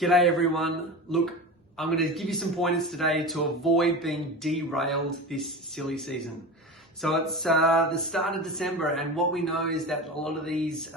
G'day everyone. Look, I'm going to give you some pointers today to avoid being derailed this silly season. So it's the start of December, and what we know is that a lot of these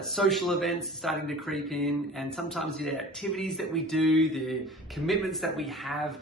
social events are starting to creep in, and sometimes the activities that we do, the commitments that we have,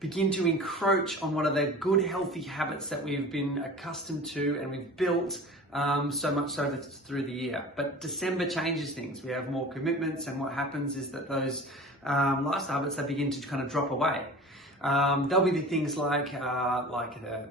begin to encroach on one of the good healthy habits that we've been accustomed to and we've built so much so through the year. But December changes things. We have more commitments, and what happens is that those lifestyle habits, they begin to kind of drop away. There'll be the things like the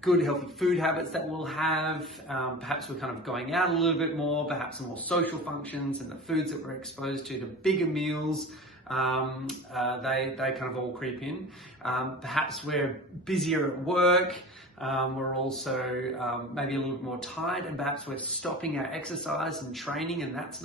good healthy food habits that we'll have. Perhaps we're kind of going out a little bit more, perhaps more social functions, and the foods that we're exposed to, the bigger meals, they kind of all creep in. Perhaps we're busier at work. We're also maybe a little bit more tired, and perhaps we're stopping our exercise and training, and that's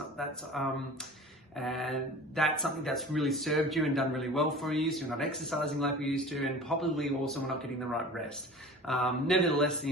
something that's really served you and done really well for you. So you're not exercising like we used to, and probably also we're not getting the right rest. Nevertheless,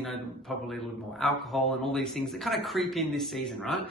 probably a little more alcohol and all these things that kind of creep in this season, right?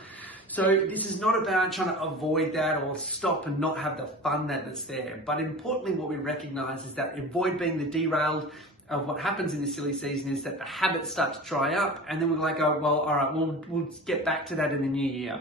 So this is not about trying to avoid that or stop and not have the fun that's there. But importantly, what we recognize is that avoid being the derailed of what happens in this silly season is that the habits start to dry up, and then we're like, oh, well, all right, we'll get back to that in the new year.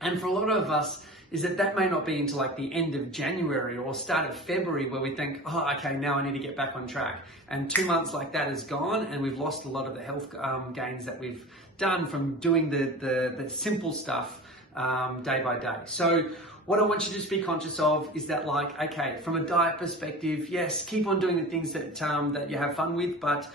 And for a lot of us, is that may not be until like the end of January or start of February where we think, oh, okay, now I need to get back on track. And 2 months like that is gone, and we've lost a lot of the health gains that we've done from doing the simple stuff day by day. So what I want you to just be conscious of is that, like, okay, from a diet perspective, yes, keep on doing the things that you have fun with, but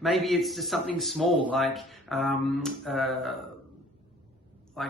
maybe it's just something small, like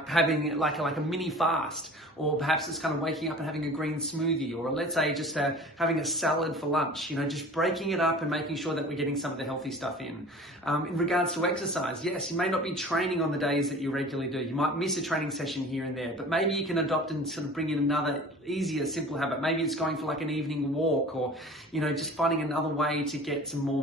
having like a mini fast, or perhaps it's kind of waking up and having a green smoothie, or let's say just having a salad for lunch, just breaking it up and making sure that we're getting some of the healthy stuff in. In regards to exercise, yes, you may not be training on the days that you regularly do. You might miss a training session here and there, but maybe you can adopt and sort of bring in another easier, simple habit. Maybe it's going for like an evening walk, or, just finding another way to get some more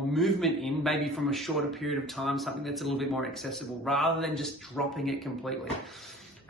movement in, maybe from a shorter period of time, something that's a little bit more accessible, rather than just dropping it completely.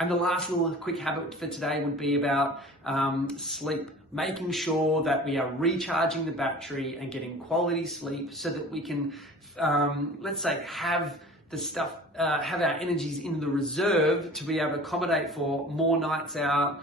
And the last little quick habit for today would be about sleep, making sure that we are recharging the battery and getting quality sleep so that we can, let's say, have our energies in the reserve to be able to accommodate for more nights out,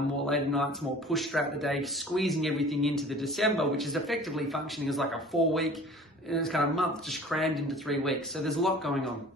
more later nights, more push throughout the day, squeezing everything into the December, which is effectively functioning as like a 4-week, it's kind of month just crammed into 3 weeks. So there's a lot going on.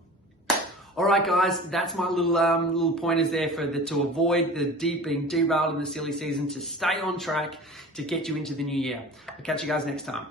All right, guys, that's my little pointers there to avoid being derailed in the silly season, to stay on track, to get you into the new year. I'll catch you guys next time.